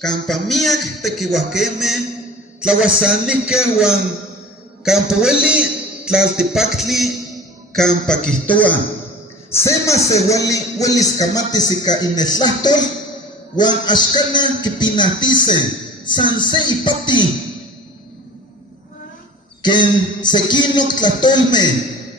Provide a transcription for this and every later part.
campa miak tequihuaqueme, tlahuasanique huan campueli tlaltipactli campa quihtua. Sema se huelis camatisika ineslahtol, huan ashkana kipinatise, san se ipati. Ken sequinoc tlatolme,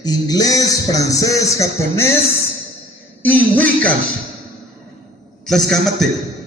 inglés, francés, japonés, inhuical. Tlascamate.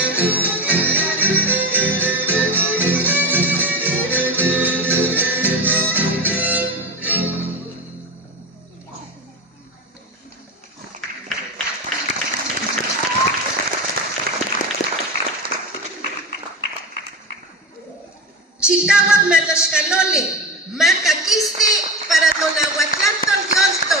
Chicahuac Matlaxcaloli, Macaquiste para Tonahuatlantol Yolto.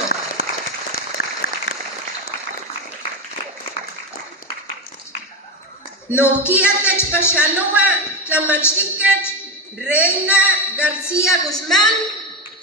Noquia Techpachaloa, Tlamachtiquet, Reina García Guzmán,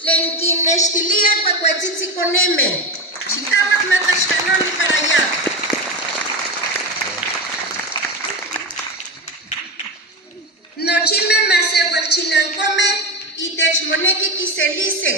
Tlenquin Nextilia Cuacuetzitziconeme. Chicahuac Matlaxcaloli para allá. Nochime masewel chinancome y techmoneki kiselice.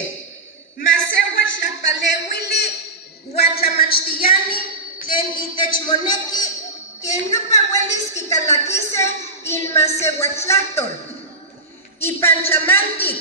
Masewel tlapalewili huatlamachtiani tlen itechmoneki que nopa huelis kikalakise in masewetlahtol. Ipan tlamantik,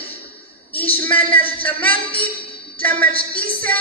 ixmanal tlamantik, tlamachtise,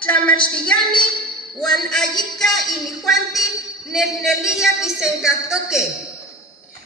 tlamachtiani, huan ayika inihuanti netnelia kisenkahtoke.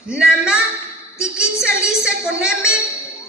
Nama tikitzalice coneme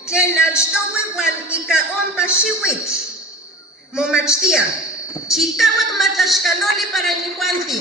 tlen achtowe huan ika ompa xiuitl. Momachtia. Chicahuac Matlaxcaloli para inihuanti.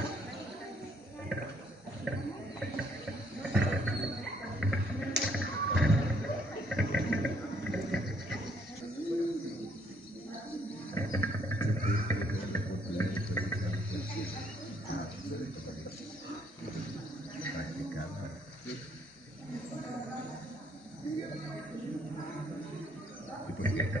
Y pues que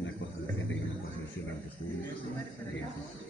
una cosa es decir y una cosa es decir ante su y eso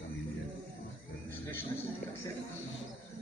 también ya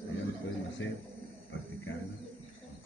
ellos lo pueden hacer, practicarlo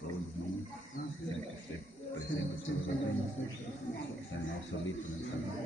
todos los niños, sin que esté presente todos los niños, están no solitos en el salón.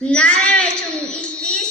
Nada chung islis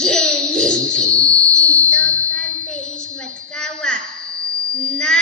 geniki intokante ismatkawa na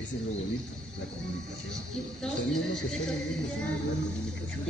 Eso es lo bonito, la comunicación. Tenemos que ser amigos en la comunicación.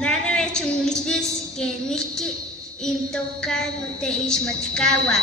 nada chung islis geniki intokante ismatkawa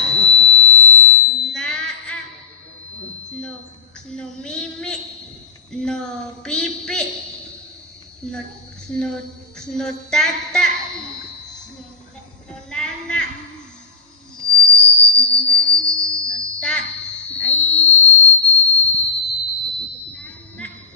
na no mimi no pipi no tata no nana no ta ay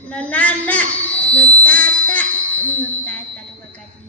no nana no tata no wakati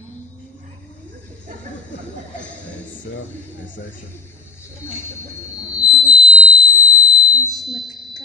Eso. ismatka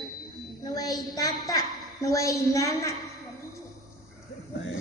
no hay tata no hay nana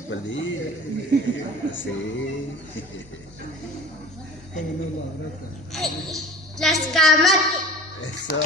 ¿Cuál día? Sí. las camas Eso.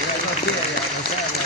Ya no quiere, ya no sabe.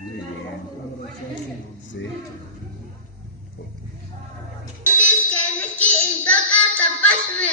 Muy bien. Sí. Geniki intoka tapasme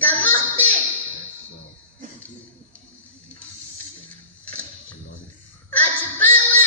kamote achipawa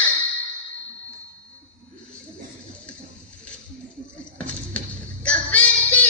kafeti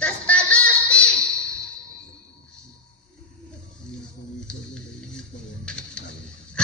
tastadosti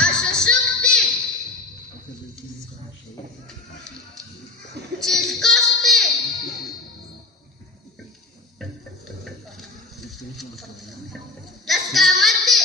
ashashukti chiskosti taskamati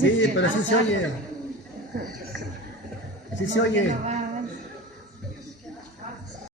Sí, pero sí se oye. Sí se oye.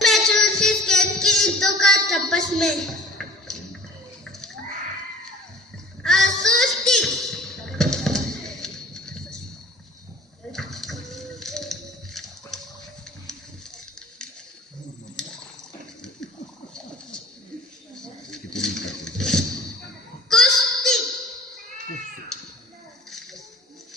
Mechusis genki intoka tapasme asusti kusti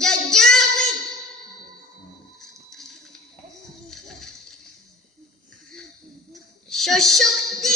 jajawi shoshukti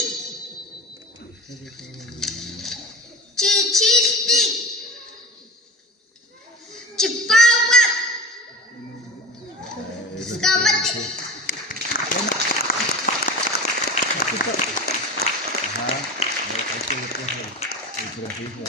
chichisti chipawak skamati Ajá. Hay que le puso el prefijo,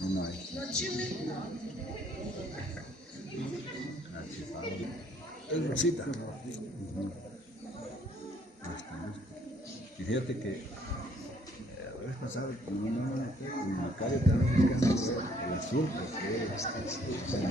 ¿no? No hay. cita. Y fíjate que la vez pasada, como no me en Macario también buscando el azul, porque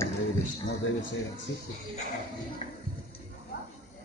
no debe ser así.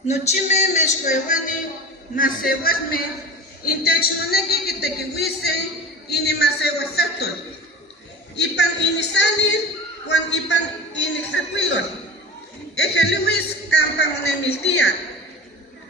Nochime mexcuevani, masewasme, intechmoneki kitekiwise, inimasewasatol. Ipan inisani, Juan ipan inixacuilol. Ejeliwis campan onemiltia.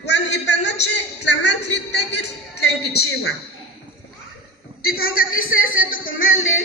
Juan ipanoche tlamantli tekitl tlenkichiwa. Tikoncaquise se tocomale,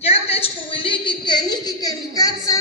ya techpowiliki keniki kenikatza,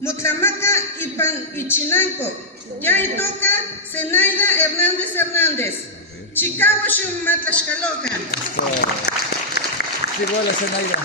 motlamaca ipan ichinanco. Ya itoca Zenaida Hernández. Chicago Shumatlaxcaloca. Sí, hola, Zenaida.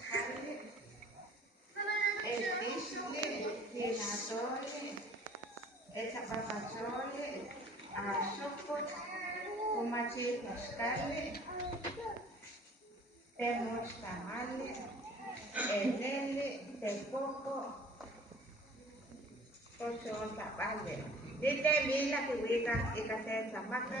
Dite mila kiwika ikase samaka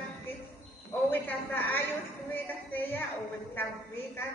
owita sa ayos kiwika seya owita kiwika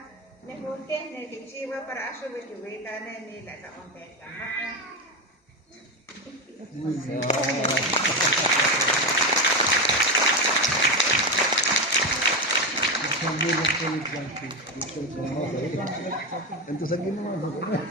nehote ne kichiwa para aso kiwika ne mila ka onte samaka. Entonces aquí no vamos a comer.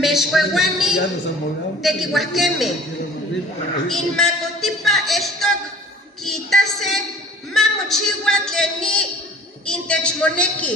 Mexcuehuani, tequihuasqueme. Inmacotipa estok quitase mamochiwa tleni intechmoneki.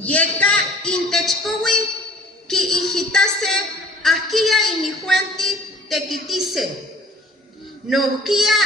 Yeka intechpuwi ki hijitase ahkia inijuanti tequitise. Nohkia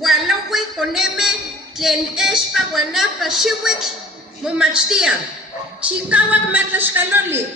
walowi koneme tlen expa guanapa xiwitl momachtia. Chikawak matlaxkaloli.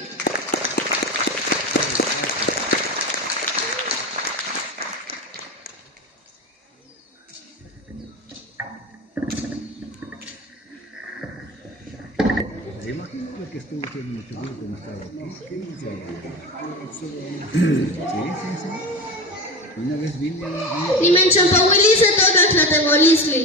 Imagínate que estuvo haciendo mucho ruido cuando estaba aquí. ¿Qué hizo? Sí. Una vez vine Nimenchampawili se toca tlatemolisli.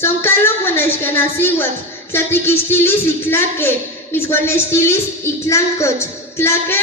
Son calo guanexcanasihuat, tlatiquistilis y claque, mis guanextilis y tlancoch. Claque.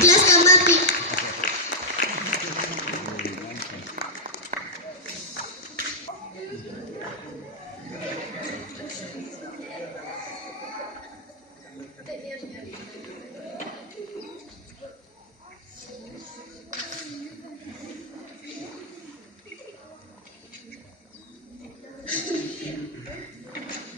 Tlaxcamati.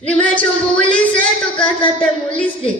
Nimenchampawili se toca tlatemolisli.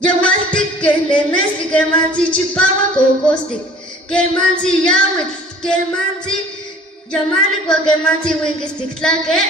Yahualtic que nenesli que mansi chipawa cocostic. Que mansi yawit, que mansi yamani kwa que mansi winkistic. Tlaque.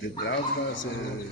te grabas,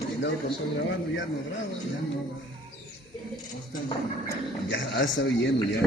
y luego cuando estás grabando ya no grabas, ya ha estado lleno ya.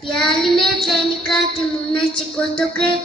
Pialime tlenica timunechikotoque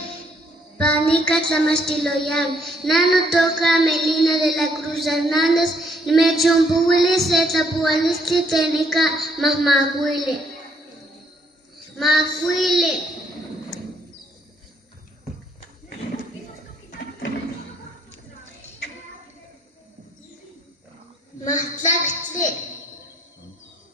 panica tlamastiloyan. Nano toca Melina de la Cruz Hernández. Nimechompuili se tlapualistli tlenica mahmacuili. Macuili.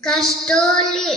Castoli.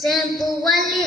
Sempuwali.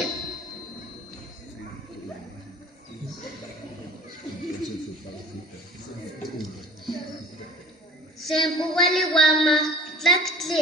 Sempuwali Huamatlactli.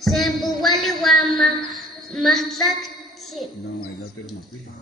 Sempuwali Huamatlactli. No, el otro es Macuila.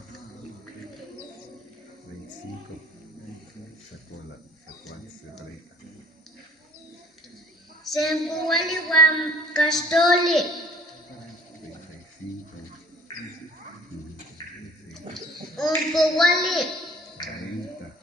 25. Sacó se 30. Sempuwali Huamcastoli. 35. Umpuwali. 40.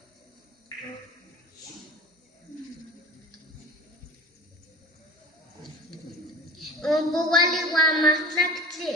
Umpuwali Huamatlactli.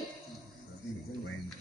50.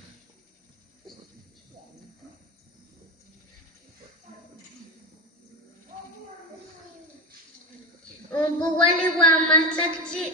Umpuwali Huamatlactli.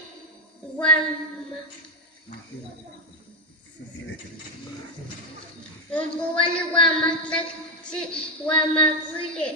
Umpuwali Huamatlactli Huamacuili.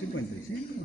55.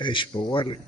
Expoguale.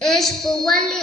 Expuwali.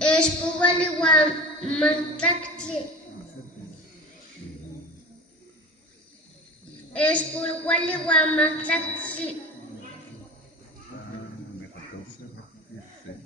Expuwali Huamatlactli. Expuwali Huamatlactli. Me faltó 16.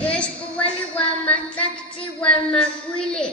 Expuwali Huamatlactli Huamacuili.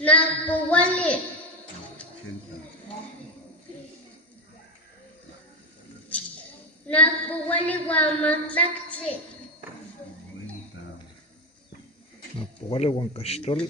Napuwali. 80. Napuwali Huamatlactli. 90. Napuwali Huancastoli.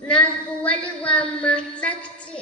Napuwali Huamatlactli.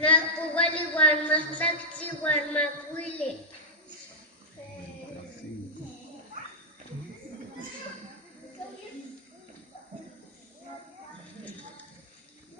Napuwali Huamatlactli Huamacuili.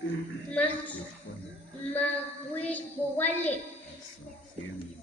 35. Mahuilpuwali. 100.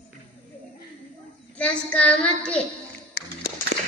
Tlaxcamati.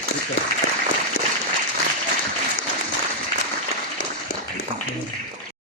Azúcar.